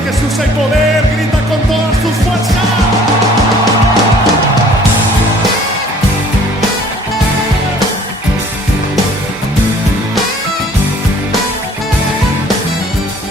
en Jesús hay poder, grita con todas tus fuerzas.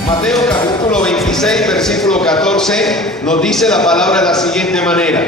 Mateo capítulo 26, versículo 14, nos dice la palabra de la siguiente manera.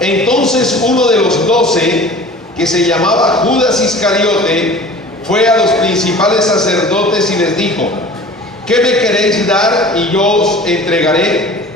Entonces uno de los 12, que se llamaba Judas Iscariote, fue a los principales sacerdotes y les dijo: ¿qué me queréis dar y yo os entregaré?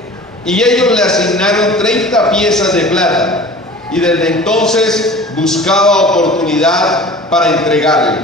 Y ellos le asignaron 30 piezas de plata, y desde entonces buscaba oportunidad para entregarle.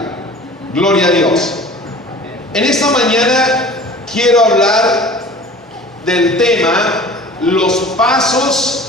Gloria a Dios. En esta mañana quiero hablar del tema: los pasos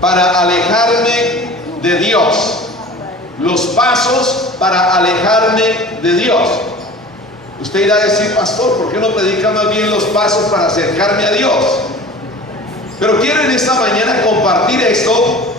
para alejarme de Dios. Los pasos para alejarme de Dios. Usted irá a decir: pastor, ¿por qué no predica más bien los pasos para acercarme a Dios? Pero quiero en esta mañana compartir esto,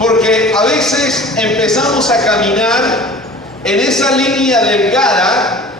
porque a veces empezamos a caminar en esa línea delgada.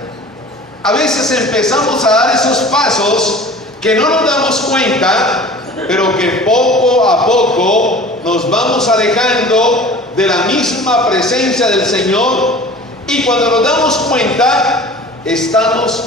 A veces empezamos a dar esos pasos que no nos damos cuenta, pero que poco a poco nos vamos alejando de la misma presencia del Señor, y cuando nos damos cuenta estamos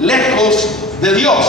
lejos de Dios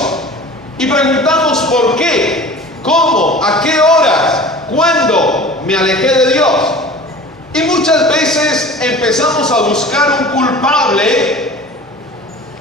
y preguntamos ¿por qué? ¿Cómo? ¿A qué horas? ¿Cuándo me alejé de Dios? Y muchas veces empezamos a buscar un culpable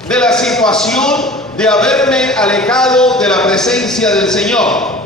de la situación de haberme alejado de la presencia del Señor.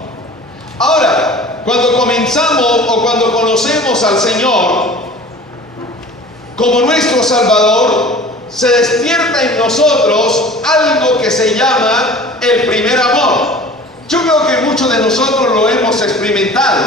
Ahora, cuando comenzamos o cuando conocemos al Señor como nuestro Salvador, se despierta en nosotros algo que se llama el primer amor. Yo creo que muchos de nosotros lo hemos experimentado.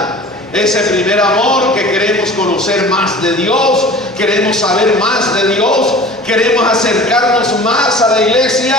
Ese primer amor que queremos conocer más de Dios, queremos saber más de Dios, queremos acercarnos más a la iglesia,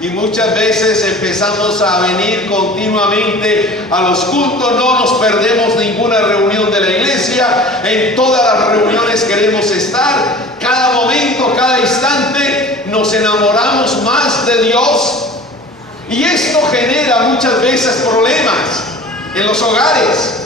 y muchas veces empezamos a venir continuamente a los cultos, no nos perdemos ninguna reunión de la iglesia, en todas las reuniones queremos estar, cada momento, cada instante nos enamoramos más de Dios, y esto genera muchas veces problemas en los hogares.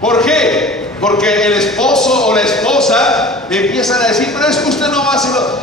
¿Por qué? Porque el esposo o la esposa empiezan a decir: pero es que usted no va,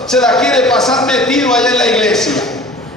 se la quiere pasar metido allá en la iglesia.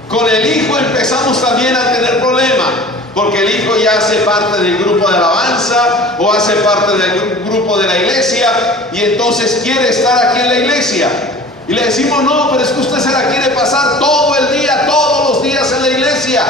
Con el hijo empezamos también a tener problemas, porque el hijo ya hace parte del grupo de alabanza o hace parte del grupo de la iglesia, y entonces quiere estar aquí en la iglesia. Y le decimos: no, pero es que usted se la quiere pasar todo el día, todos los días en la iglesia.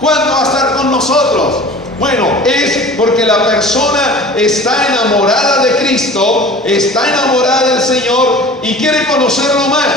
¿Cuándo va a estar con nosotros? Bueno, es porque la persona está enamorada de Cristo, está enamorada del Señor y quiere conocerlo más.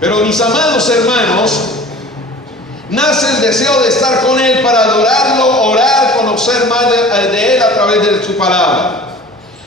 Pero mis amados hermanos, nace el deseo de estar con Él para adorarlo, orar, conocer más de Él a través de su palabra.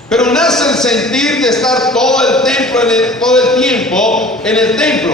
Pero nace el sentir de estar todo el tiempo en el templo.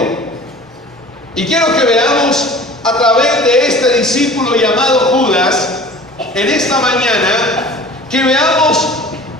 Y quiero que veamos a través de este discípulo llamado Judas, en esta mañana, que veamos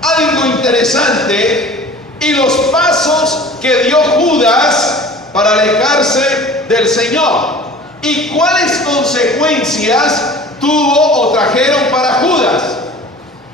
algo interesante y los pasos que dio Judas para alejarse del Señor, y cuáles consecuencias tuvo o trajeron para Judas.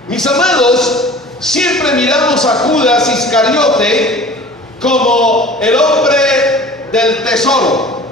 Mis amados, siempre miramos a Judas Iscariote como el hombre del tesoro,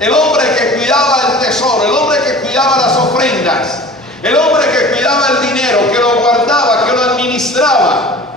el hombre que cuidaba el tesoro, el hombre que cuidaba las ofrendas, el hombre que cuidaba el dinero, que lo guardaba, que lo administraba.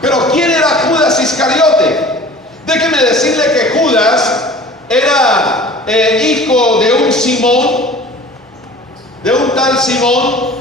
Pero ¿quién era Judas Iscariote? Déjeme decirle que Judas era hijo de un Simón, de un tal Simón,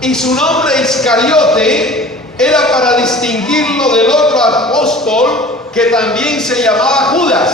y su nombre Iscariote era para distinguirlo del otro apóstol que también se llamaba Judas.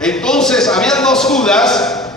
Entonces había dos Judas,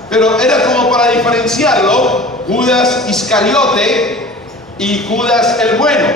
pero era como para diferenciarlo: Judas Iscariote y Judas el bueno.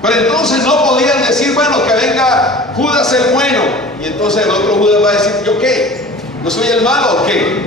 Pero entonces no podían decir: bueno, que venga Judas el bueno, y entonces el otro Judas va a decir: ¿yo qué? ¿No soy el malo o qué?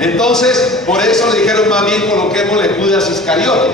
Entonces por eso le dijeron: más bien coloquémosle Judas Iscariote.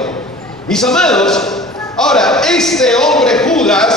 Mis amados, ahora este hombre Judas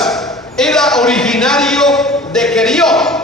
era originario de Queriot.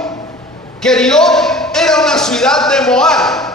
Queriot era una ciudad de Moab.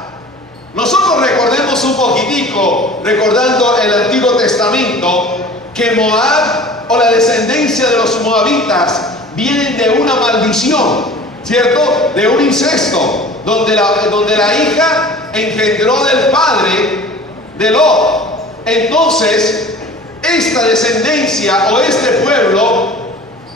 Nosotros recordemos un poquitito 5, recordando el Antiguo Testamento, que Moab o la descendencia de los moabitas vienen de una maldición, ¿cierto? De un incesto, donde la hija engendró del padre de Lot. Entonces, esta descendencia o este pueblo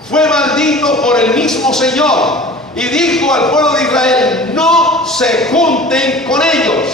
fue maldito por el mismo Señor. Y dijo al pueblo de Israel: no se junten con ellos,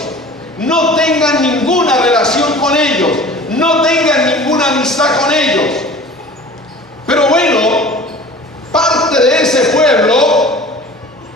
no tengan ninguna relación con ellos, no tengan ninguna amistad con ellos. Pero bueno, parte de ese pueblo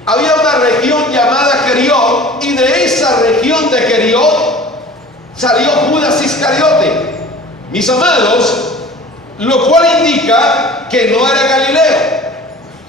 había una región llamada Queriot, y de esa región de Queriot salió Judas Iscariote, mis amados, lo cual indica que no era Galileo.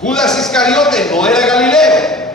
Judas Iscariote no era Galileo.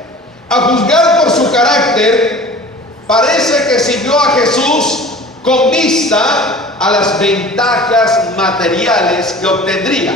A juzgar por su carácter, parece que siguió a Jesús con vista a las ventajas materiales que obtendría.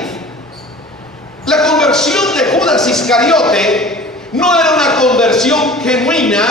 La conversión de Judas Iscariote no era una conversión genuina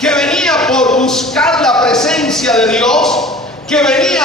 que venía por buscar la presencia de Dios, que venía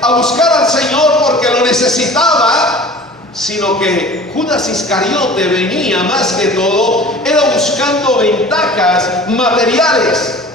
a buscar al Señor porque lo necesitaba, sino que Judas Iscariote venía más que todo, era buscando ventajas materiales,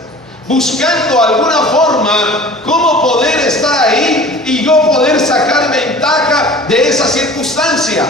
buscando alguna forma cómo poder estar ahí y yo poder sacar ventaja de esa circunstancia.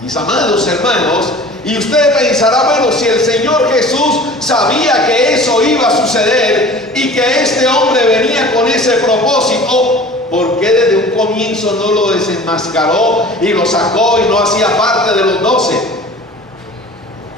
Mis amados hermanos, y usted pensará, bueno, si el Señor Jesús sabía que eso iba a suceder y que este hombre venía con ese propósito, ¿por qué desde un comienzo no lo desenmascaró y lo sacó y no hacía parte de los 12?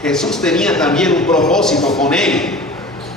Jesús tenía también un propósito con él.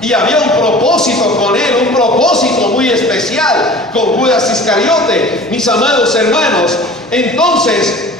Y había un propósito con él, un propósito muy especial con Judas Iscariote, mis amados hermanos. Entonces,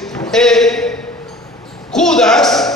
Judas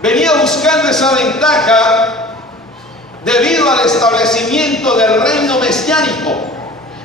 venía buscando esa ventaja debido al establecimiento del reino mesiánico.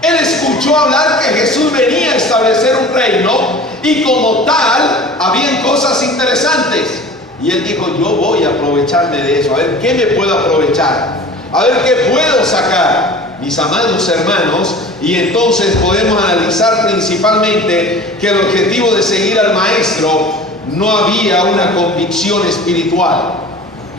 Él escuchó hablar que Jesús venía a establecer un reino y como tal, habían cosas interesantes. Y él dijo: yo voy a aprovecharme de eso, a ver qué me puedo aprovechar, a ver qué puedo sacar, mis amados hermanos. Y entonces podemos analizar principalmente que el objetivo de seguir al maestro no había una convicción espiritual.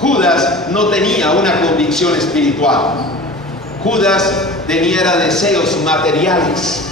Judas no tenía una convicción espiritual. Judas tenía deseos materiales.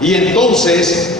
Y entonces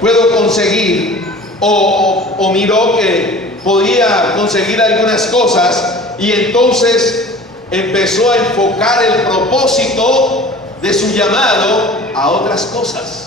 puedo conseguir o miró que podía conseguir algunas cosas, y entonces empezó a enfocar el propósito de su llamado a otras cosas.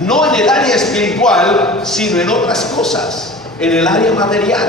No en el área espiritual, sino en otras cosas, en el área material.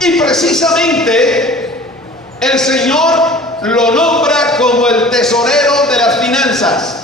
Y precisamente el Señor lo nombra como el tesorero de las finanzas.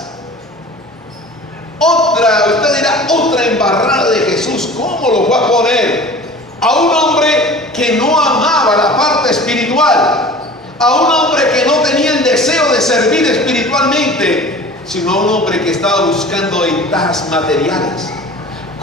Usted dirá, otra embarrada de Jesús. ¿Cómo lo fue a poner a un hombre que no amaba la parte espiritual? A un hombre que no tenía el deseo de servir espiritualmente, sino a un hombre que estaba buscando ventajas materiales.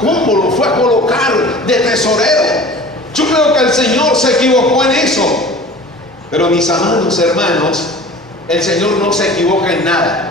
¿Cómo lo fue a colocar de tesorero? Yo creo que el Señor se equivocó en eso. Pero mis amados hermanos, el Señor no se equivoca en nada.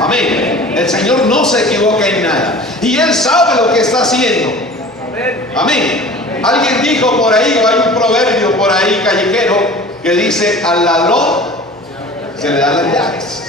Amén. El Señor no se equivoca en nada. Y Él sabe lo que está haciendo. Amén. Alguien dijo por ahí, o hay un proverbio por ahí callejero que dice: al ladrón se le dan las llaves.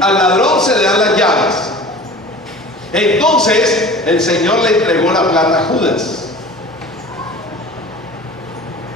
Al ladrón se le dan las llaves. Entonces el Señor le entregó la plata a Judas.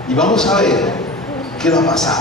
Y vamos a ver qué va a pasar.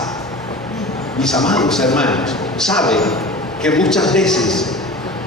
Mis amados hermanos, saben que muchas veces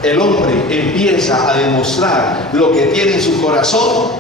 el hombre empieza a demostrar lo que tiene en su corazón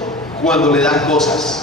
cuando le dan cosas.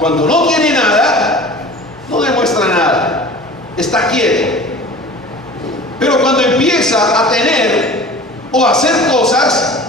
Cuando no tiene nada, no demuestra nada, está quieto. Pero cuando empieza a tener o a hacer cosas,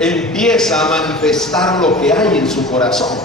empieza a manifestar lo que hay en su corazón.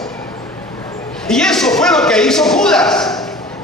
Y eso fue lo que hizo Judas.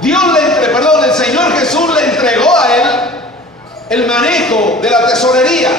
El Señor Jesús le entregó a él el manejo de la tesorería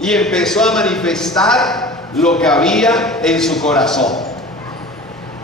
y empezó a manifestar lo que había en su corazón.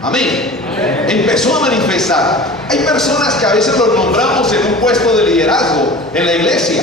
Amén. Empezó a manifestar. Hay personas que a veces los nombramos en un puesto de liderazgo en la iglesia,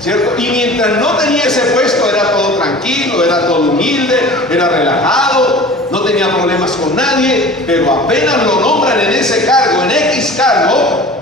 ¿cierto? Y mientras no tenía ese puesto era todo tranquilo, era todo humilde, era relajado, no tenía problemas con nadie, pero apenas lo nombran en ese cargo, en X cargo,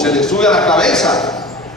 se le sube a la cabeza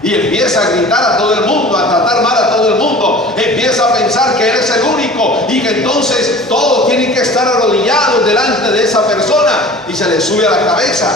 y empieza a gritar a todo el mundo, a tratar mal a todo el mundo, empieza a pensar que él es el único y que entonces todos tienen que estar arrodillados delante de esa persona y se le sube a la cabeza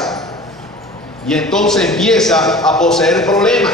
y entonces empieza a poseer problemas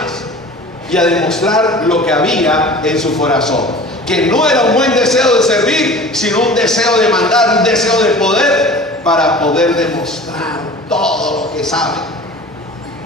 y a demostrar lo que había en su corazón, que no era un buen deseo de servir, sino un deseo de mandar, un deseo de poder, para poder demostrar todo lo que sabe.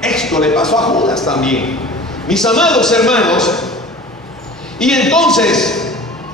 Esto le pasó a Judas también, mis amados hermanos. Y entonces,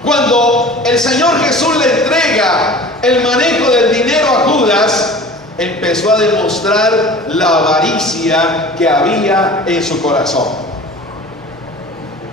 cuando el Señor Jesús le entrega el manejo del dinero a Judas, empezó a demostrar la avaricia que había en su corazón.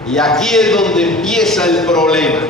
Y aquí es donde empieza el problema.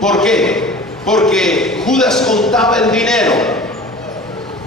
¿Por qué? Porque Judas contaba el dinero,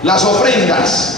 las ofrendas.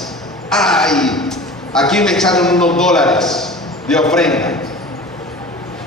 ¡Ay! Aquí me echaron unos dólares de ofrenda,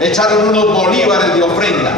echaron unos bolívares de ofrenda,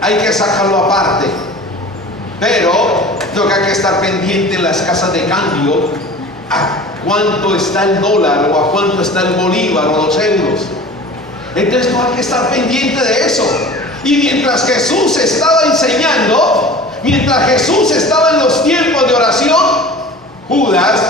hay que sacarlo aparte. Pero toca que estar pendiente en las casas de cambio a cuánto está el dólar o a cuánto está el bolívar o los euros. Entonces no hay que estar pendiente de eso. Y mientras Jesús estaba enseñando, mientras Jesús estaba en los tiempos de oración, Judas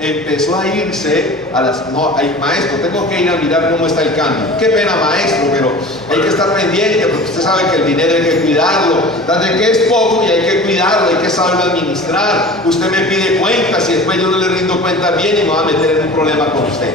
empezó a irse a las... No, maestro, tengo que ir a mirar cómo está el cambio. Qué pena, maestro, pero hay que estar pendiente, porque usted sabe que el dinero hay que cuidarlo. Desde que es poco y hay que cuidarlo, hay que saberlo administrar. Usted me pide cuentas y después yo no le rindo cuentas bien y me va a meter en un problema con usted.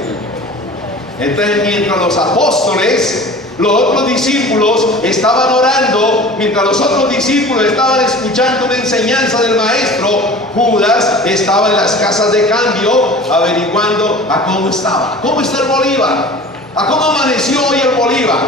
Entonces, mientras los apóstoles, los otros discípulos estaban orando, mientras los otros discípulos estaban escuchando una enseñanza del maestro, Judas estaba en las casas de cambio averiguando a cómo estaba, cómo está el bolívar, a cómo amaneció hoy el bolívar,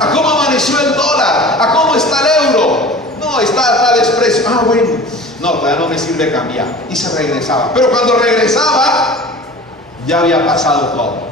a cómo amaneció el dólar, a cómo está el euro. No, está a tales precios. Bueno, no, todavía no me sirve cambiar. Y se regresaba. Pero cuando regresaba, ya había pasado todo.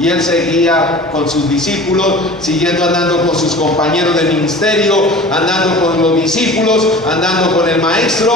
Y él seguía con sus discípulos, siguiendo andando con sus compañeros de ministerio, andando con los discípulos, andando con el maestro.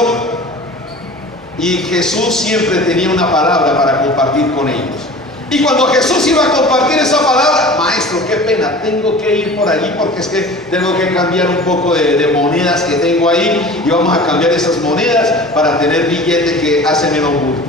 Y Jesús siempre tenía una palabra para compartir con ellos. Y cuando Jesús iba a compartir esa palabra, maestro, qué pena, tengo que ir por allí porque es que tengo que cambiar un poco de monedas que tengo ahí y vamos a cambiar esas monedas para tener billete que hace menos bulto.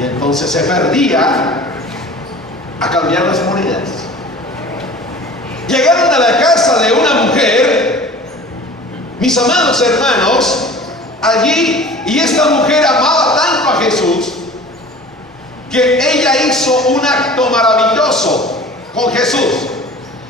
Y entonces se perdía a cambiar las monedas. Llegaron a la casa de una mujer, mis amados hermanos, allí, y esta mujer amaba tanto a Jesús que ella hizo un acto maravilloso con Jesús.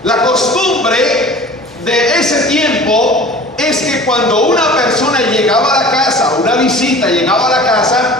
La costumbre de ese tiempo es que cuando una persona llegaba a la casa, una visita llegaba a la casa,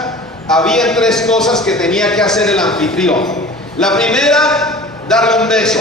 había tres cosas que tenía que hacer el anfitrión. La primera, darle un beso,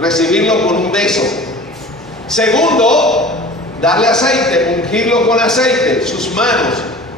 recibirlo con un beso. Segundo, darle aceite, ungirlo con aceite, sus manos,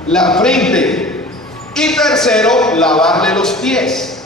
la frente. Y tercero, lavarle los pies.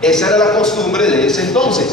Esa era la costumbre de ese entonces.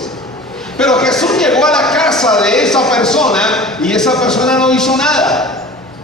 Pero Jesús llegó a la casa de esa persona y esa persona no hizo nada.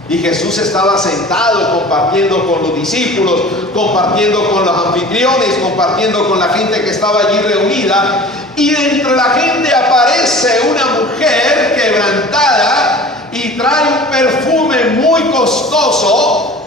Y Jesús estaba sentado compartiendo con los discípulos, compartiendo con los anfitriones, compartiendo con la gente que estaba allí reunida. Y entre la gente aparece una mujer quebrantada y trae un perfume muy costoso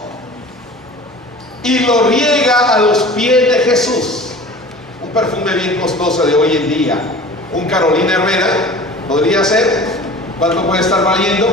y lo riega a los pies de Jesús. Un perfume bien costoso de hoy en día. Un Carolina Herrera podría ser. ¿Cuánto puede estar valiendo?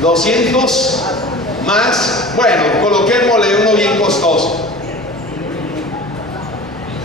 200 más. Bueno, coloquémosle uno bien costoso.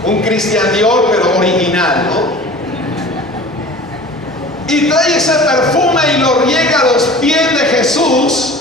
Un Christian Dior, pero original, ¿no? Y trae ese perfume y lo riega a los pies de Jesús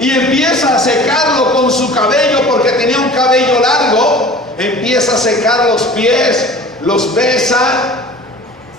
y empieza a secarlo con su cabello, porque tenía un cabello largo. Empieza a secar los pies, los besa,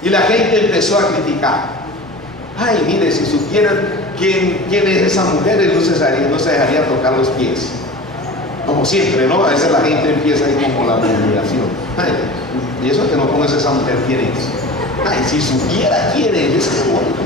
y la gente empezó a criticar. Ay, mire, si supieran quién es esa mujer, él no se dejaría tocar los pies. Como siempre, ¿no? A veces la gente empieza ahí como la murmuración. Ay, y eso que no conoce esa mujer, ¿quién es? Ay, si supiera quién es que bueno.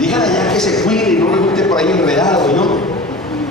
Dígale ya que se cuide y no le guste por ahí enredado, ¿no?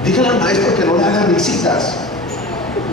Dígale al maestro que no le haga visitas.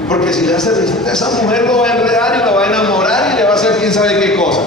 Porque si le hace visitas, esa mujer lo va a enredar y lo va a enamorar y le va a hacer quién sabe qué cosas.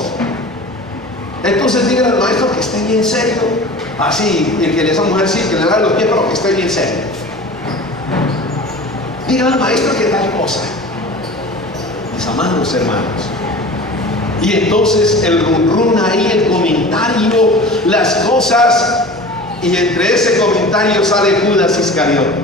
Entonces dígale al maestro que esté bien serio. Así, y que esa mujer sí, que le haga los pies, pero que esté bien serio. Dígale al maestro que tal cosa. Mis amados hermanos. Y entonces el run ahí, el comentario, las cosas, y entre ese comentario sale Judas Iscariote.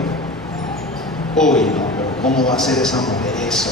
Uy, no, pero ¿cómo va a ser esa mujer eso?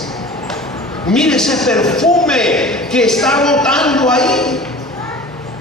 Mire ese perfume que está botando ahí.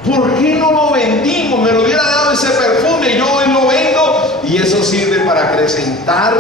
¿Por qué no lo vendimos? Me lo hubiera dado ese perfume, yo hoy lo vendo, y eso sirve para acrecentar,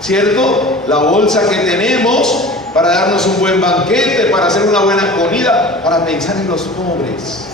¿cierto?, la bolsa que tenemos, para darnos un buen banquete, para hacer una buena comida, para pensar en los pobres.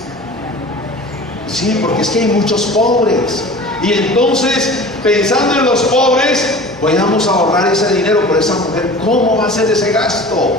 Sí, porque es que hay muchos pobres. Y entonces, pensando en los pobres, podamos ahorrar ese dinero por esa mujer. ¿Cómo va a ser ese gasto?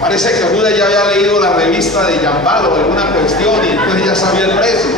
Parece que Judas ya había leído la revista de Jambal o alguna cuestión y entonces ya sabía el precio.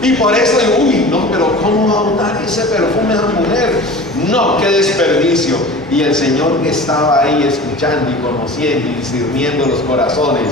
Y por eso digo, uy, no, pero ¿cómo va a botar ese perfume a la mujer? No, qué desperdicio. Y el Señor que estaba ahí escuchando y conociendo y discerniendo los corazones,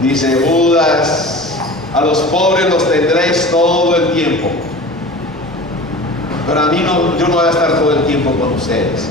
dice: Judas, a los pobres los tendréis todo el tiempo, pero a mí no, yo no voy a estar todo el tiempo con ustedes.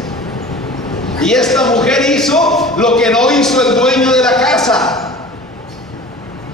Y esta mujer hizo lo que no hizo el dueño de la casa.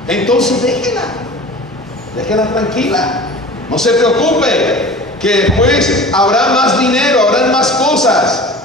Entonces déjela tranquila, no se preocupe, que después habrá más dinero, habrán más cosas,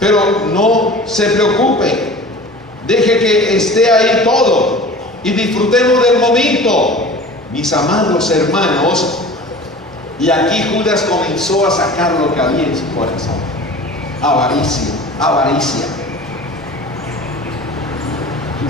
pero no se preocupe, deje que esté ahí todo y disfrutemos del momento, mis amados hermanos. Y aquí Judas comenzó a sacar lo que había en su corazón: avaricia.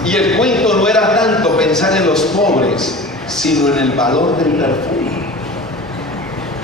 Y el cuento no era tanto pensar en los pobres, sino en el valor del perfume.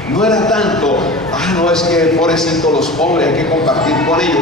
No era tanto, no, es que pobrecito los pobres, hay que compartir con ellos.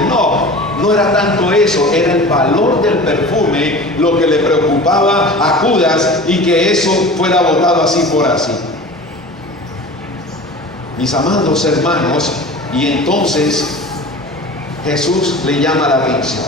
No era tanto eso, era el valor del perfume lo que le preocupaba a Judas, y que eso fuera botado así por así. Mis amados hermanos, y entonces Jesús le llama la atención.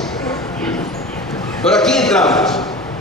Pero aquí entramos.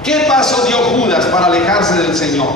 ¿Qué paso dio Judas para alejarse del Señor?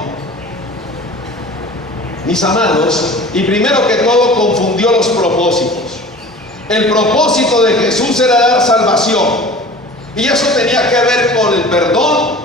Mis amados, y primero que todo confundió los propósitos. El propósito de Jesús era dar salvación, y eso tenía que ver con el perdón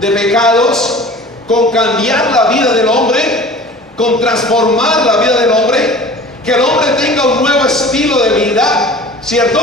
de pecados, con cambiar la vida del hombre, con transformar la vida del hombre, que el hombre tenga un nuevo estilo de vida, ¿cierto?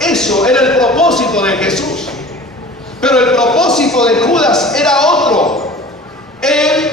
Eso era el propósito de Jesús. Pero el propósito de Judas era otro. Él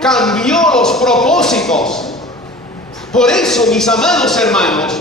cambió los propósitos. Por eso, mis amados hermanos,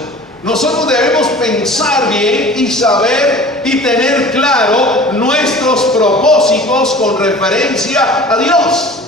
nosotros debemos pensar bien y saber y tener claro nuestros propósitos con referencia a Dios.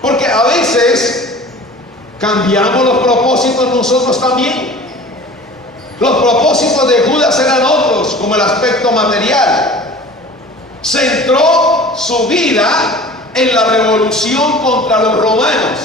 Porque a veces cambiamos los propósitos nosotros también. Los propósitos de Judas eran otros, como el aspecto material. Centró su vida en la revolución contra los romanos.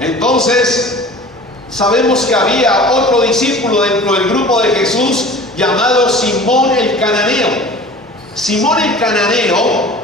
Entonces, sabemos que había otro discípulo dentro del grupo de Jesús llamado Simón el Cananeo. Simón el Cananeo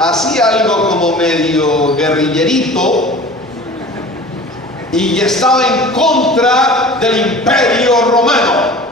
hacía algo como medio guerrillerito, y estaba en contra del imperio romano,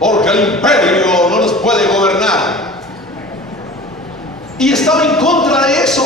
porque el imperio no nos puede gobernar. Y estaba en contra de eso.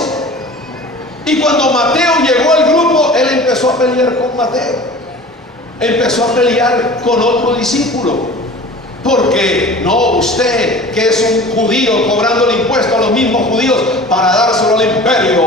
Y cuando Mateo llegó al grupo, él empezó a pelear con Mateo. Empezó a pelear con otro discípulo. Porque no, usted que es un judío cobrando el impuesto a los mismos judíos para dárselo al imperio,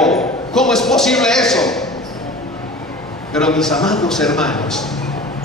¿cómo es posible eso? Pero mis amados hermanos,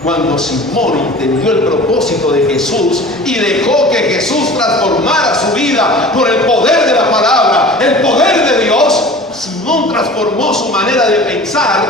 cuando Simón entendió el propósito de Jesús y dejó que Jesús transformara su vida por el poder de la palabra, el poder de Dios, Simón transformó su manera de pensar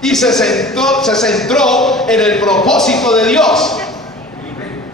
y se centró en el propósito de Dios.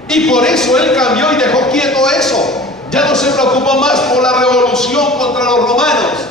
Y por eso él cambió y dejó quieto eso. Ya no se preocupó más por la revolución contra los romanos.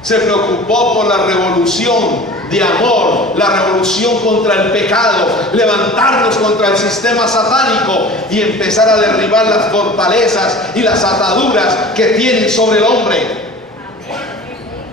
Se preocupó por la revolución de amor, la revolución contra el pecado, levantarnos contra el sistema satánico y empezar a derribar las fortalezas y las ataduras que tienen sobre el hombre.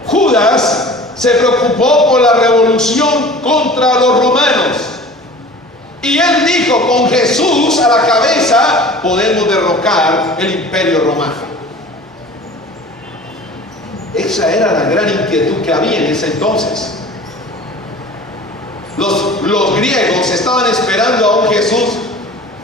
Judas se preocupó por la revolución contra los romanos. Y él dijo, con Jesús a la cabeza podemos derrocar el imperio romano. Esa era la gran inquietud que había en ese entonces. Los griegos estaban esperando a un Jesús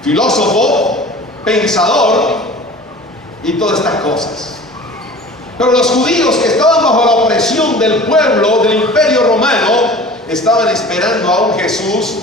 filósofo, pensador y todas estas cosas. Pero los judíos, que estaban bajo la opresión del pueblo, del imperio romano, estaban esperando a un Jesús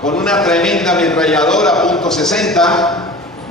con una tremenda ametralladora .60,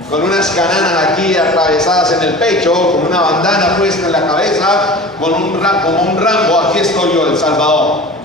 con unas cananas aquí atravesadas en el pecho, con una bandana puesta en la cabeza, como un Rambo, aquí estoy yo, El Salvador.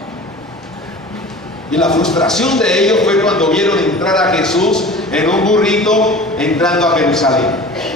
Y la frustración de ellos fue cuando vieron entrar a Jesús en un burrito entrando a Jerusalén.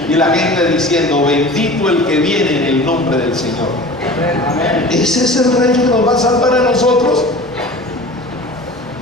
Y la gente diciendo, bendito el que viene en el nombre del Señor. Amén. Ese es el rey que nos va a salvar a nosotros.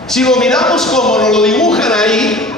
Si lo miramos como nos lo dibujan ahí,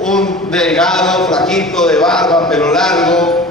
un delgado, flaquito, de barba, pelo largo,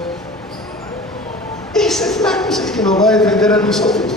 ese flaco es el que nos va a defender a nosotros.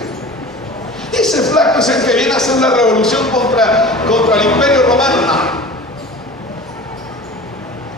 Ese flaco es el que viene a hacer la revolución contra el imperio romano. No.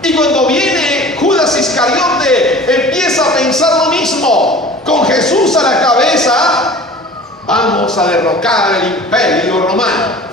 Y cuando viene Judas Iscariote, empieza a pensar lo mismo. Con Jesús a la cabeza, vamos a derrocar el imperio romano.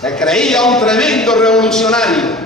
Se creía un tremendo revolucionario.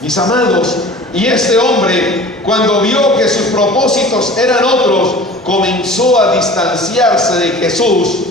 Mis amados, y este hombre, cuando vio que sus propósitos eran otros, comenzó a distanciarse de Jesús.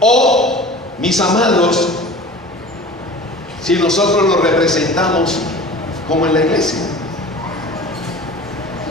Oh, mis amados, si nosotros lo representamos como en la iglesia,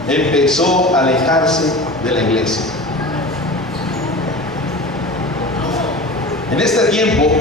empezó a alejarse de la iglesia. En este tiempo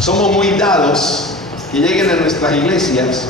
somos muy dados que lleguen a nuestras iglesias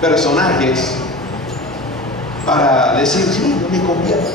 personajes para decir, sí, no me convierto,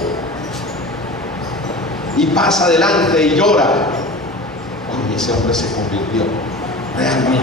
y pasa adelante y llora. Oye, ese hombre se convirtió realmente.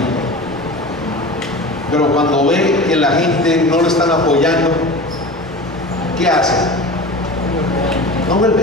Pero cuando ve que la gente no lo están apoyando, ¿qué hace? No vuelve.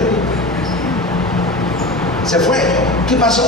Se fue. ¿Qué pasó?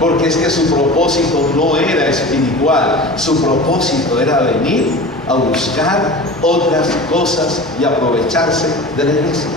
Porque es que su propósito no era espiritual. Su propósito era venir a buscar otras cosas y aprovecharse de la iglesia.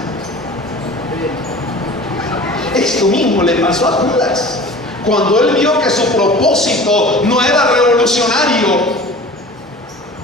Esto mismo le pasó a Judas. Cuando él vio que su propósito no era revolucionario,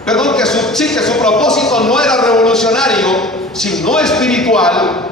que su propósito no era revolucionario, sino espiritual,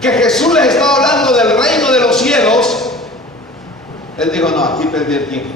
que Jesús les estaba hablando del reino de los cielos, él dijo, no, aquí perdí el tiempo.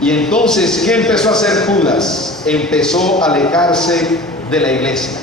Y entonces, ¿qué empezó a hacer Judas? Empezó a alejarse de la iglesia,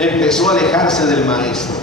empezó a alejarse del maestro.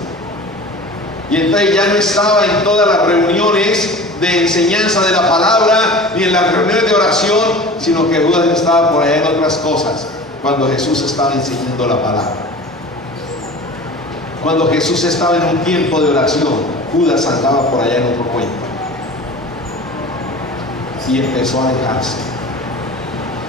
Y entonces ya no estaba en todas las reuniones de enseñanza de la palabra, ni en las reuniones de oración, sino que Judas estaba por allá en otras cosas, cuando Jesús estaba enseñando la palabra. Cuando Jesús estaba en un tiempo de oración, Judas andaba por allá en otro cuento. Y empezó a alejarse.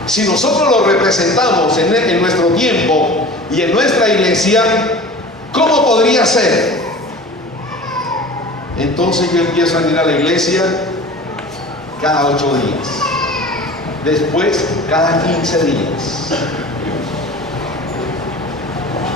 Si nosotros lo representamos en nuestro tiempo y en nuestra iglesia, ¿cómo podría ser? Entonces yo empiezo a ir a la iglesia cada 8 días. Después, cada 15 días.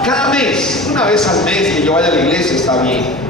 Cada mes, una vez al mes que yo vaya a la iglesia está bien.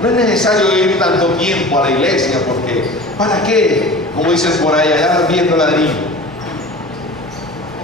No es necesario ir tanto tiempo a la iglesia porque, ¿para qué? Como dicen por ahí, allá viendo ladrillo.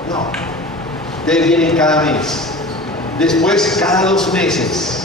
No, ustedes vienen cada mes. Después, cada 2 meses.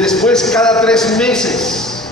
Después cada 3 meses,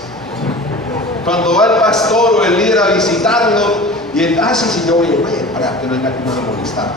cuando va el pastor o el líder a visitarlo, y él, sí, yo voy, para que no venga aquí a molestar.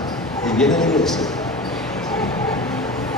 Y viene a la iglesia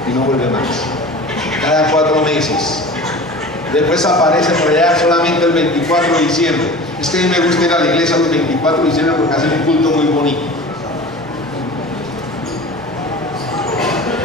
y no vuelve más. Cada 4 meses. Después aparece por allá solamente el 24 de diciembre. Es que a mí me gusta ir a la iglesia el 24 de diciembre porque hacen un culto muy bonito.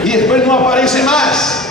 Y después no aparece más.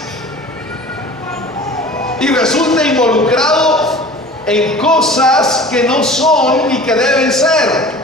Y resulta involucrado en cosas que no son y que deben ser.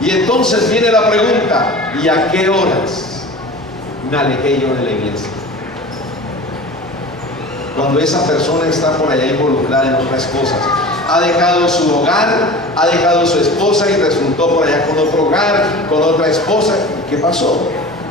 Y entonces viene la pregunta: ¿y a qué horas me alejé yo de la iglesia? Cuando esa persona está por allá involucrada en otras cosas, ha dejado su hogar, ha dejado su esposa y resultó por allá con otro hogar, con otra esposa. ¿Qué pasó?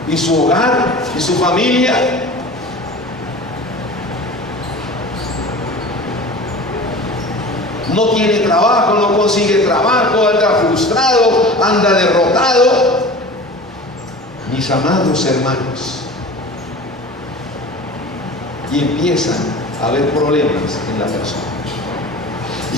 ¿Y su hogar? ¿Y su familia? No tiene trabajo, no consigue trabajo, anda frustrado, anda derrotado. Mis amados hermanos, y empiezan a haber problemas en la persona.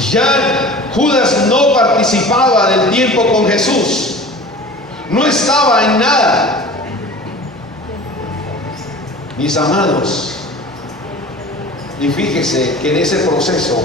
Ya Judas no participaba del tiempo con Jesús, no estaba en nada. Mis amados, y fíjese que en ese proceso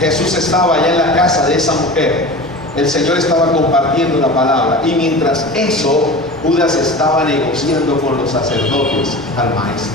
Jesús estaba allá en la casa de esa mujer, el Señor estaba compartiendo la palabra, y mientras eso, Judas estaba negociando con los sacerdotes al maestro,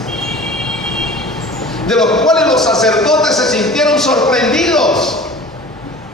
de los cuales los sacerdotes se sintieron sorprendidos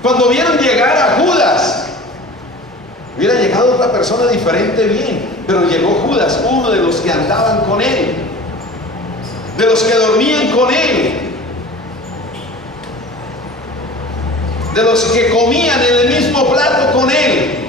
cuando vieron llegar a Judas. Hubiera llegado otra persona diferente, bien, pero llegó Judas, uno de los que andaban con él, de los que dormían con él, de los que comían en el mismo plato con él.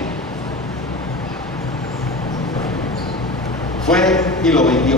Fue y lo vendió.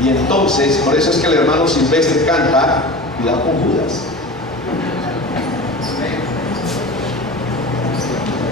Y entonces, por eso es que el hermano Silvestre canta: cuidado con Judas.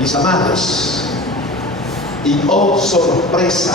Mis amados, y oh sorpresa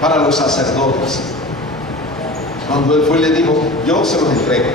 para los sacerdotes, cuando él fue y les dijo: yo se los entrego,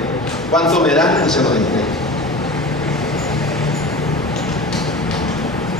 ¿cuánto me dan? Y se los entrego.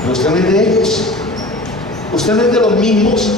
Pero usted no es de ellos, usted no es de los mismos,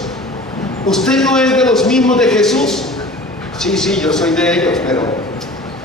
usted no es de los mismos de Jesús. Sí, yo soy de ellos, pero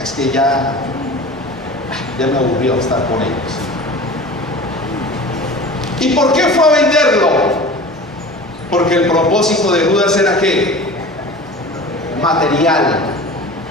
es que ya me aburrió estar con ellos. ¿Y por qué fue a venderlo? Porque el propósito de Judas era ¿qué? Material,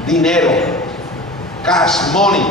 dinero, cash money.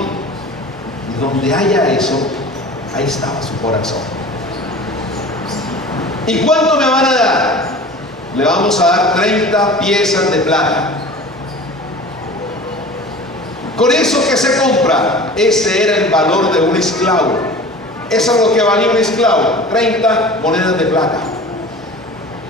Y donde haya eso, ahí estaba su corazón. ¿Y cuánto me van a dar? Le vamos a dar 30 piezas de plata. Con eso que se compra, ese era el valor de un esclavo. Eso es lo que valía un esclavo, 30 monedas de plata.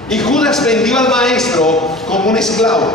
Y Judas vendió al maestro como un esclavo.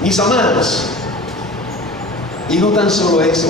Mis amados, y no tan solo eso,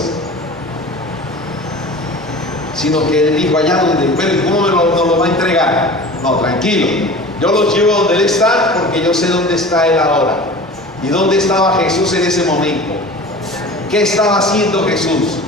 sino que él dijo: allá donde, ¿cómo no lo va a entregar? No, tranquilo, yo los llevo donde él está, porque yo sé dónde está él ahora. ¿Y dónde estaba Jesús en ese momento? ¿Qué estaba haciendo Jesús?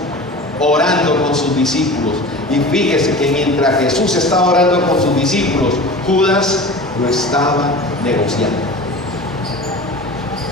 Orando con sus discípulos. Y fíjese que mientras Jesús estaba orando con sus discípulos, Judas lo estaba negociando.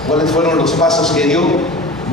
¿Cuáles fueron los pasos que dio?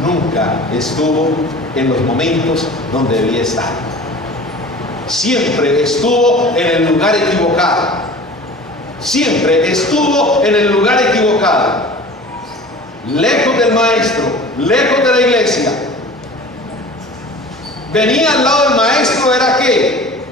Nunca estuvo en los momentos donde debía estar. Siempre estuvo en el lugar equivocado. Siempre estuvo en el lugar equivocado. Lejos del maestro, lejos de la iglesia. Venía al lado del maestro, ¿era qué?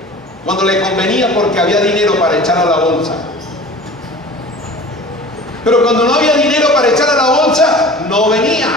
Cuando le convenía, porque había dinero para echar a la bolsa. Pero cuando no había dinero para echar a la bolsa, no venía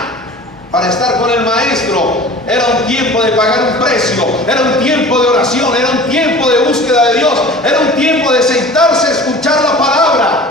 para estar con el maestro. Era un tiempo de pagar un precio, era un tiempo de oración, era un tiempo de búsqueda de Dios, era un tiempo de sentarse a escuchar la palabra.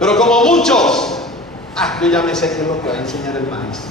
Pero como muchos, yo ya me sé qué es lo que va a enseñar el maestro,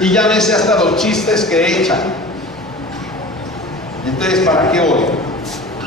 y ya me sé hasta los chistes que echan. Entonces, ¿para qué voy?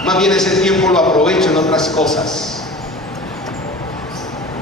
Más bien ese tiempo lo aprovecho en otras cosas.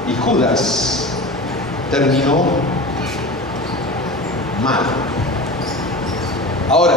Y Judas terminó mal. Ahora,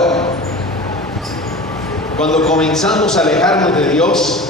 cuando comenzamos a alejarnos de Dios,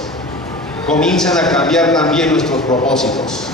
comienzan a cambiar también nuestros propósitos.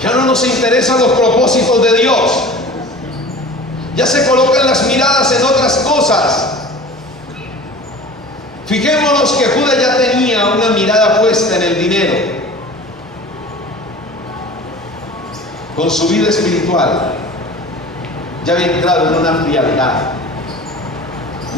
Ya no nos interesan los propósitos de Dios. Ya se colocan las miradas en otras cosas. Fijémonos que Judas ya tenía una mirada puesta en el dinero. Con su vida espiritual ya había entrado en una frialdad.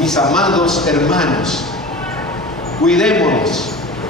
Mis amados hermanos, cuidémonos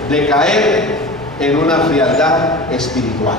de caer en una frialdad espiritual.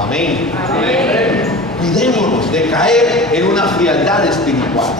Amén. Amén. Cuidémonos de caer en una frialdad espiritual.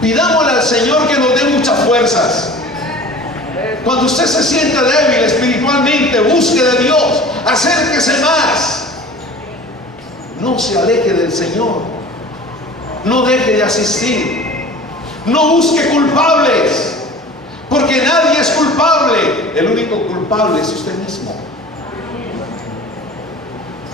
Pidámosle al Señor que nos dé muchas fuerzas. Cuando usted se sienta débil espiritualmente, busque de Dios, acérquese más. No se aleje del Señor. No deje de asistir. No busque culpables, porque nadie es culpable. El único culpable es usted mismo.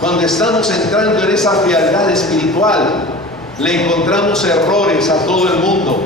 Cuando estamos entrando en esa frialdad espiritual, le encontramos errores a todo el mundo.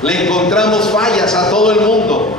Le encontramos fallas a todo el mundo.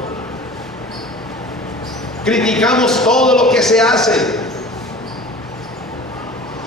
Criticamos todo lo que se hace.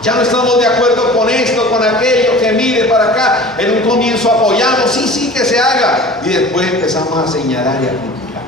Ya no estamos de acuerdo con esto, con aquello, que mire para acá. En un comienzo apoyamos, sí, que se haga. Y después empezamos a señalar y a criticar.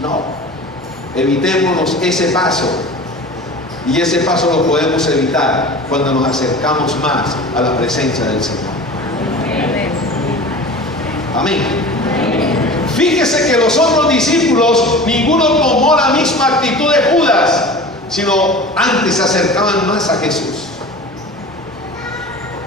No, evitémonos ese paso. Y ese paso lo podemos evitar cuando nos acercamos más a la presencia del Señor. Amén. Fíjese que los otros discípulos, ninguno tomó la misma actitud de Judas, sino antes se acercaban más a Jesús,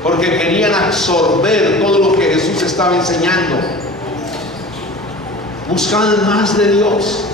porque querían absorber todo lo que Jesús estaba enseñando. Buscaban más de Dios,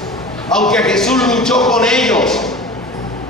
aunque Jesús luchó con ellos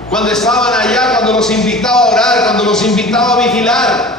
cuando estaban allá, cuando los invitaba a orar, cuando los invitaba a vigilar.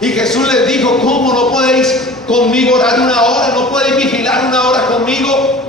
Y Jesús les dijo: ¿cómo no podéis conmigo orar una hora? ¿No podéis vigilar una hora conmigo?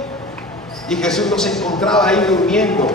Y Jesús los encontraba ahí durmiendo.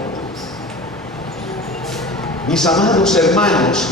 Mis amados hermanos,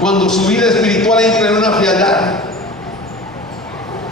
cuando su vida espiritual entra en una frialdad,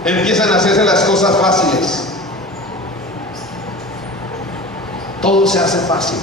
empiezan a hacerse las cosas fáciles. Todo se hace fácil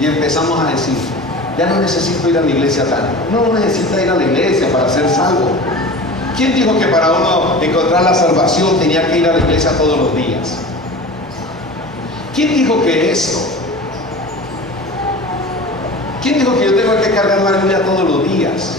y empezamos a decir: ya no necesito ir a la iglesia tanto. No necesita ir a la iglesia para ser salvo. ¿Quién dijo que para uno encontrar la salvación tenía que ir a la iglesia todos los días? ¿Quién dijo que esto? ¿Quién dijo que yo tengo que cargar la Biblia todos los días?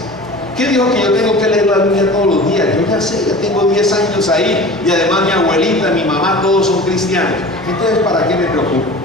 ¿Quién dijo que yo tengo que leer la Biblia todos los días? Yo ya sé, ya tengo 10 años ahí, y además mi abuelita, mi mamá, todos son cristianos. Entonces, ¿para qué me preocupo?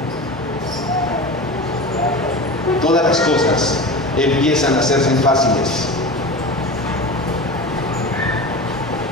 Todas las cosas empiezan a hacerse fáciles.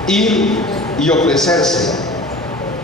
Ir y ofrecerse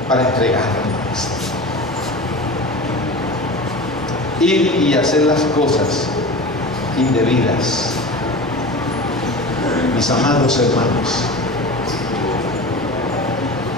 para entregar a Cristo. Ir y hacer las cosas indebidas. Mis amados hermanos,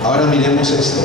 ahora miremos esto.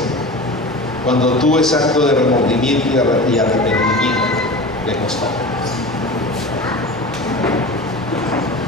Cuando tuvo ese acto de remordimiento y arrepentimiento, le costó.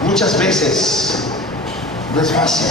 Muchas veces no es fácil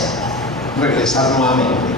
regresar nuevamente.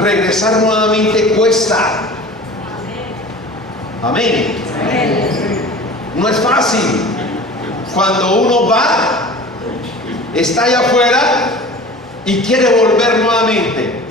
Regresar nuevamente cuesta. Amén. No es fácil. Cuando uno va, está allá afuera y quiere volver nuevamente.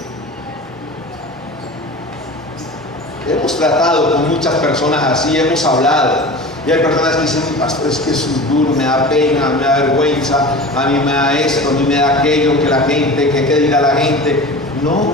Hemos tratado con muchas personas así, hemos hablado. Y hay personas que dicen: pastor, es que eso es duro, me da pena, me da vergüenza, a mí me da esto, a mí me da aquello, que la gente, que qué dirá la gente. No.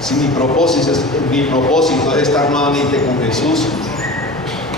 Si mi propósito es estar nuevamente con Jesús,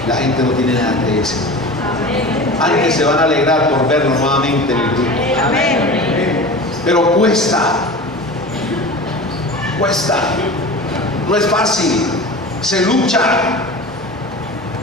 la gente no tiene nada que decir. Antes se van a alegrar por verlo nuevamente en el grupo. Pero cuesta. No es fácil. Se lucha.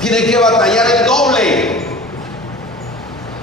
Tiene que batallar el doble.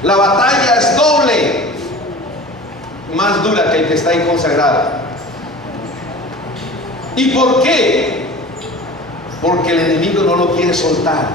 La batalla es doble, más dura que el que está inconsagrado. ¿Y por qué? Porque el enemigo no lo quiere soltar.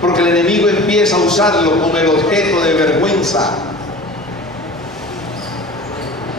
Porque el enemigo empieza a usarlo como el objeto de vergüenza.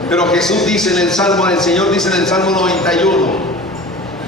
Pero Jesús dice en el Salmo, el Señor dice en el Salmo 91,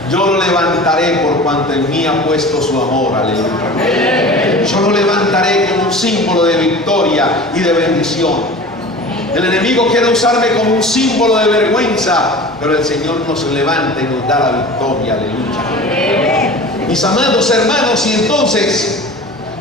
yo lo levantaré por cuanto en mí ha puesto su amor. Aleluya. Yo lo levantaré como un símbolo de victoria y de bendición. El enemigo quiere usarme como un símbolo de vergüenza, pero el Señor nos levanta y nos da la victoria. Aleluya. Mis amados hermanos, y entonces,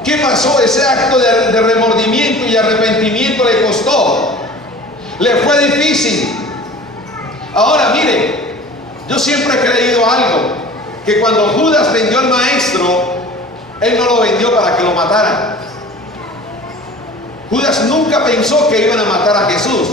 ¿qué pasó? Ese acto de remordimiento y arrepentimiento le costó. Le fue difícil. Ahora mire, yo siempre he creído algo, que cuando Judas vendió al maestro, él no lo vendió para que lo mataran. Judas nunca pensó que iban a matar a Jesús.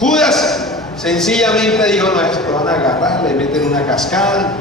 Judas sencillamente dijo, no, esto lo van a agarrar, le meten una cascada,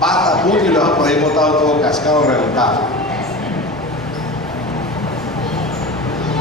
pata, puño, y lo van a poner botado todo cascado, reventado.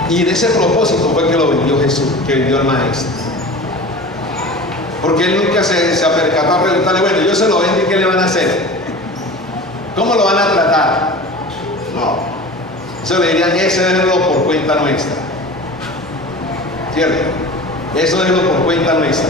Y en ese propósito fue que lo vendió Jesús, que vendió al maestro. Porque él nunca se apercató a preguntarle, bueno, yo se lo vendo y ¿qué le van a hacer? ¿Cómo lo van a tratar? No. Eso le dirían, ese déjelo por cuenta nuestra. ¿Cierto? Eso déjelo por cuenta nuestra.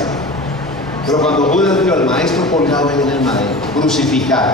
Pero cuando Judas vio al maestro colgado en el madero, crucificado,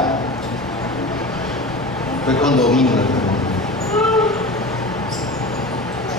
fue cuando vino el demonio.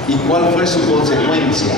¿Y cuál fue su consecuencia?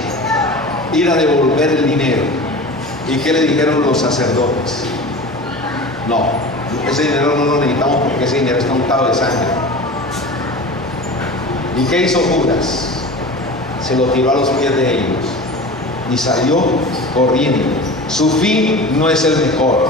Ir a devolver el dinero. ¿Y qué le dijeron los sacerdotes? No, ese dinero no lo necesitamos porque ese dinero está untado de sangre. ¿Y qué hizo Judas? Se lo tiró a los pies de ellos y salió corriendo. Su fin no es el mejor.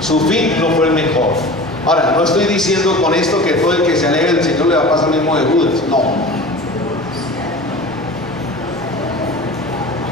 Su fin no fue el mejor. Ahora, no estoy diciendo con esto que todo el que se aleje del Señor le va a pasar lo mismo de Judas. No.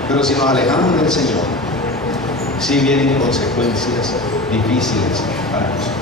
Pero si nos alejamos del Señor, sí vienen consecuencias difíciles para nosotros.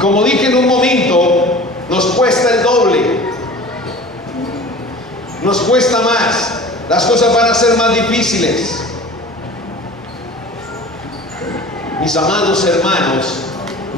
Como dije en un momento, nos cuesta el doble. Nos cuesta más. Las cosas van a ser más difíciles. Mis amados hermanos,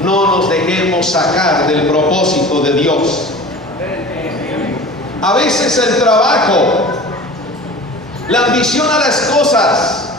no nos dejemos sacar del propósito de Dios. A veces el trabajo, la ambición a las cosas.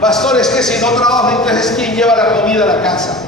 Pastor, es que si no trabajo, entonces ¿quién lleva la comida a la casa?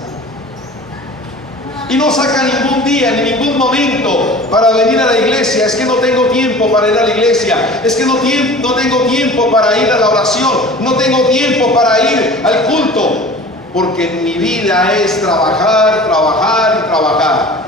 Y no saca ningún día, ni ningún momento para venir a la iglesia. Es que no tengo tiempo para ir a la iglesia. Es que no tengo tiempo para ir a la oración. No tengo tiempo para ir al culto. Porque mi vida es trabajar, trabajar y trabajar.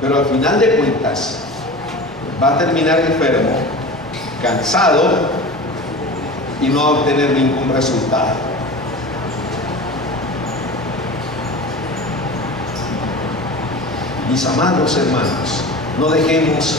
Pero al final de cuentas, va a terminar enfermo, cansado y no va a obtener ningún resultado. Mis amados hermanos, no dejemos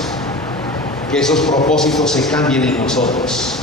que esos propósitos se cambien en nosotros.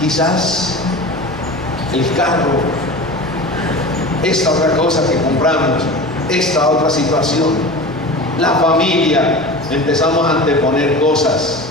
Quizás el carro, esta otra cosa que compramos, esta otra situación, la familia, empezamos a anteponer cosas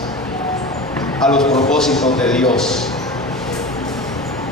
a los propósitos de Dios.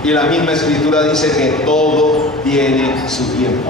Y la misma Escritura dice que todo tiene su tiempo.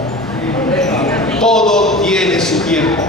Todo tiene su tiempo.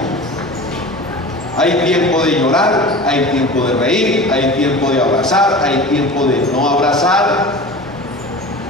Hay tiempo de llorar, hay tiempo de reír, hay tiempo de abrazar, hay tiempo de no abrazar,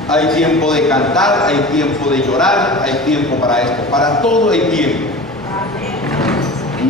hay tiempo de cantar, hay tiempo de llorar, hay tiempo para esto. Para todo hay tiempo.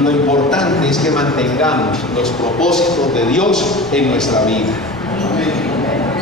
Lo importante es que mantengamos los propósitos de Dios en nuestra vida.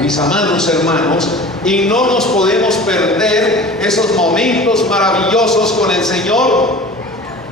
Mis amados hermanos, y no nos podemos perder esos momentos maravillosos con el Señor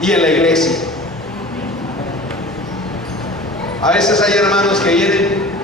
y en la iglesia. A veces hay hermanos que vienen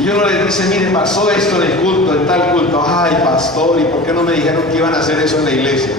y uno les dice, mire, pasó esto en el culto, en tal culto. Ay, pastor, ¿y por qué no me dijeron que iban a hacer eso en la iglesia?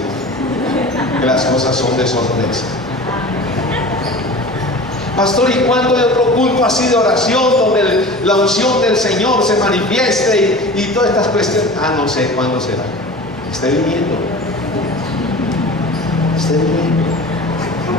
Que las cosas son de sorpresa. Pastor, ¿y cuándo de otro culto así de oración donde la unción del Señor se manifieste y todas estas cuestiones? No sé cuándo será. Esté viviendo. Esté viviendo.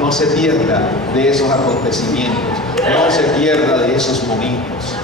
No se pierda de esos acontecimientos. No se pierda de esos momentos.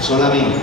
Solamente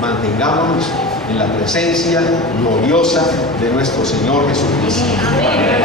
mantengámonos en la presencia gloriosa de nuestro Señor Jesucristo.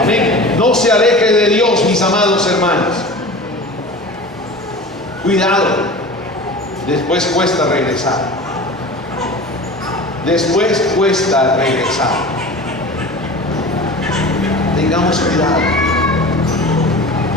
Amén. No se aleje de Dios, mis amados hermanos. Cuidado. Después cuesta regresar. Después cuesta regresar. Tengamos cuidado.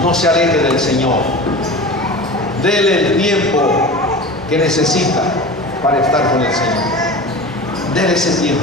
No se aleje del Señor. Dele el tiempo que necesita para estar con el Señor. Dele ese tiempo.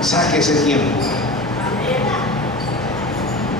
Saque ese tiempo.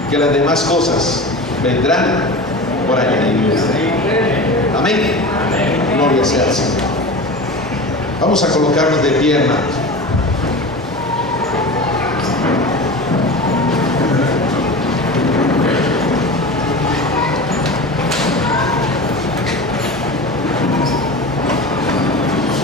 Que las demás cosas vendrán por añadidura. Amén. Gloria sea al Señor. Vamos a colocarnos de pie, hermanos.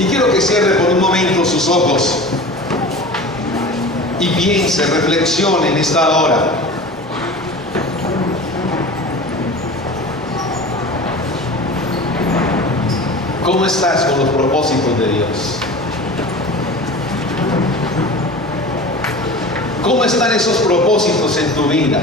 Y quiero que cierre por un momento sus ojos y piense, reflexione en esta hora. ¿Cómo estás con los propósitos de Dios? ¿Cómo están esos propósitos en tu vida?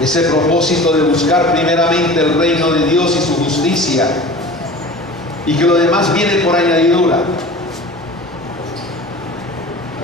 Ese propósito de buscar primeramente el reino de Dios y su justicia, y que lo demás viene por añadidura,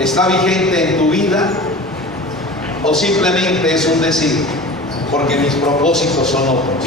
¿está vigente en tu vida? ¿O simplemente es un decir? Porque mis propósitos son otros.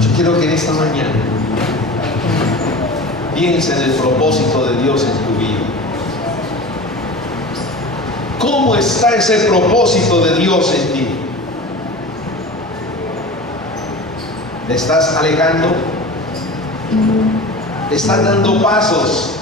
Yo quiero que en esta mañana piense en el propósito de Dios en tu vida. ¿Cómo está ese propósito de Dios en ti? ¿Te estás alejando? ¿Estás dando pasos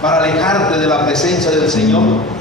para alejarte de la presencia del Señor?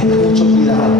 Ten mucho cuidado,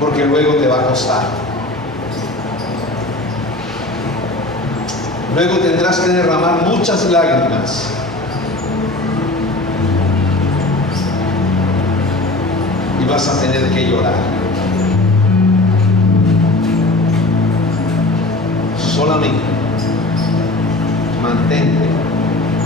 porque luego te va a costar. Luego tendrás que derramar muchas lágrimas. Y vas a tener que llorar. Solamente mantente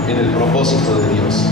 en el propósito de Dios.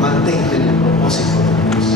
Mantente en el propósito de Dios.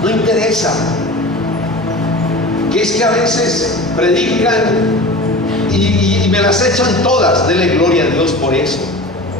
No interesa. Que es que a veces predican y me las echan todas. Dele gloria a Dios por eso.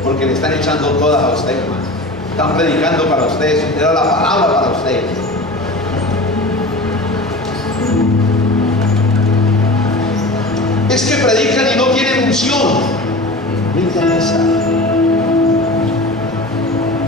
Porque le están echando todas a usted, hermano. Están predicando para ustedes. Era la palabra para ustedes. Es que predican y no tienen unción. No interesa.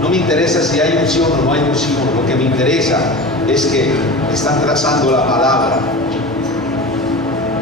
No me interesa si hay unción o no hay unción. Lo que me interesa es que están trazando la palabra.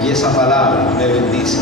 Y esa palabra me bendice.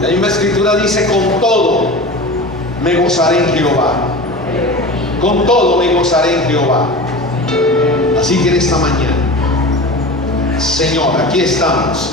Y hay una escritura dice: con todo me gozaré en Jehová. Con todo me gozaré en Jehová. Así que en esta mañana, Señor, aquí estamos.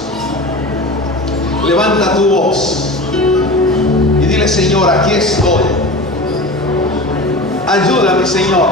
Levanta tu voz y dile: Señor, aquí estoy. Ayúdame, Señor.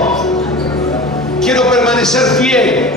Quiero permanecer fiel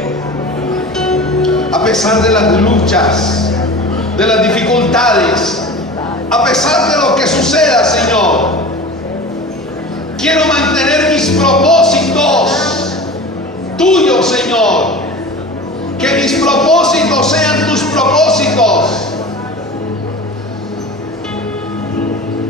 a pesar de las luchas, de las dificultades, a pesar de lo que suceda, Señor. Quiero mantener mis propósitos tuyos, Señor. Que mis propósitos sean tus propósitos.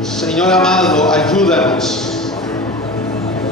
Señor amado, ayúdanos.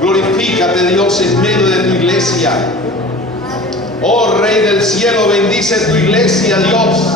Glorifícate, Dios, en medio de tu iglesia. Oh Rey del cielo, bendice tu iglesia, Dios.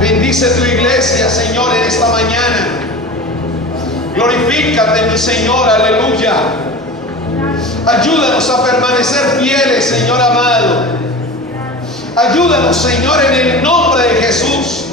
Bendice tu iglesia, Señor, en esta mañana. Glorifícate, mi Señor, aleluya. Ayúdanos a permanecer fieles, Señor amado. Ayúdanos, Señor, en el nombre de Jesús.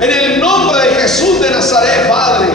En el nombre de Jesús de Nazaret, Padre.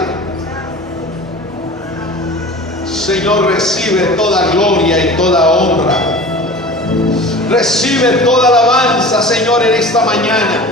Señor, recibe toda gloria y toda honra. Recibe toda alabanza, Señor, en esta mañana.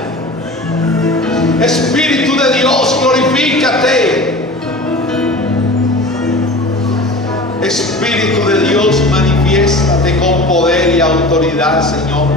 Espíritu de Dios, glorifícate. Espíritu de Dios, manifiéstate con poder y autoridad, Señor.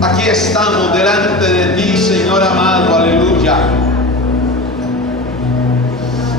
Aquí estamos delante de ti, Señor amado, aleluya.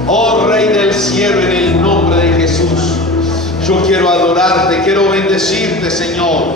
Oh Rey del cielo, en el nombre de Jesús, yo quiero adorarte, quiero bendecirte, Señor,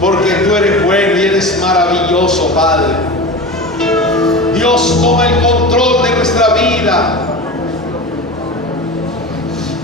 porque tú eres bueno y eres maravilloso, Padre. Dios, toma el control de nuestra vida.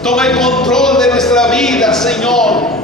Toma el control de nuestra vida, Señor.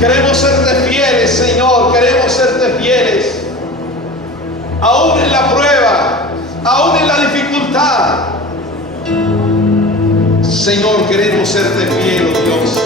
Queremos serte fieles, Señor, queremos serte fieles. Aún en la prueba, aún en la dificultad. Señor, queremos serte fieles, Dios.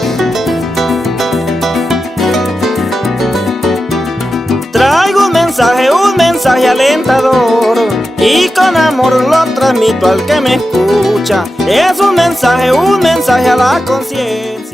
Traigo un mensaje alentador, y con amor lo transmito al que me escucha. Es un mensaje a la conciencia.